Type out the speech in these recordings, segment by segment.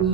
Мы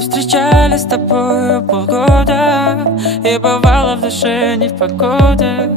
встречались с тобою полгода, и бывало в душе не в погоде,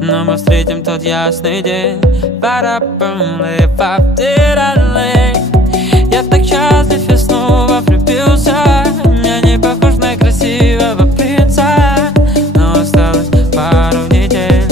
но мы встретим тот ясный день. Я так счастлив и снова влюбился. Я не похож на красивого принца, но осталось пару недель.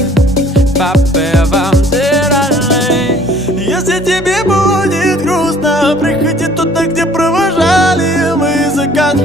Если тебе будет грустно, приходи туда, где провожали мы закат.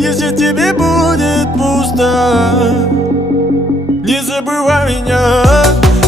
Если тебе будет пусто, не забывай меня.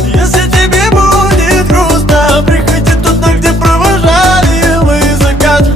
Если тебе будет грустно, приходи туда, где провожали мы закат.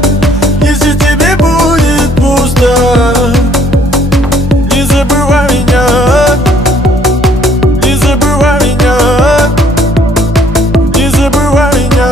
Если тебе будет пусто, не забывай меня. Не забывай меня. Не забывай меня.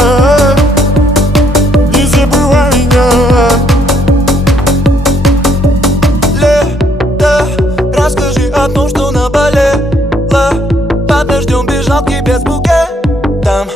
Не забывай меня. Лето, расскажи о том, что наболело. Под дождем бежал к тебе с букетом.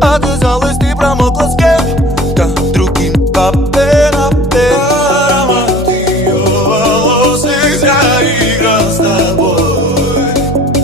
Оказалось, ты промокла с кем-то другим. Аромат ее волос заиграл с тобой.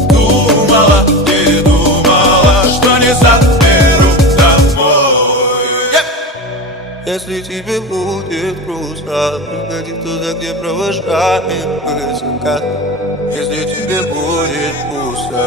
Думала, не думала, что не заберу домой. Если тебе будет грустно, приходи туда, где провожаем мы закат. Если тебе будет пусто,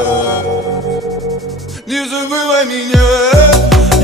не забывай меня.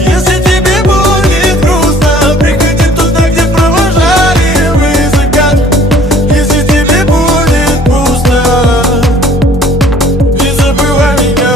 Если тебе будет грустно, приходи туда, где провожали мы закат. Если тебе будет пусто, не забывай меня.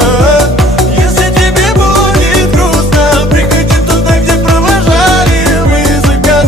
Если тебе будет грустно, приходи туда, где провожали мы закат.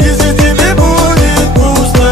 Если тебе будет пусто,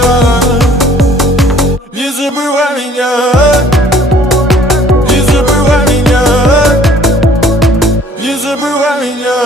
не забывай меня. Не забывай меня. Не забывай меня.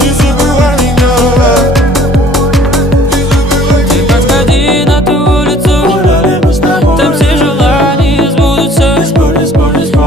Не забывай меня. Ты подходи на ту улицу, там все желания сбудутся.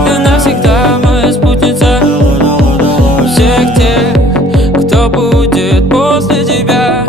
Ты навсегда моя спутница. Всех тех, кто будет после тебя,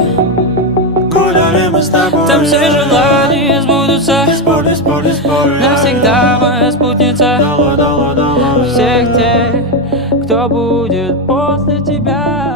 там все желания сбудутся. Навсегда моя спутница. Всех тех, кто будет после тебя.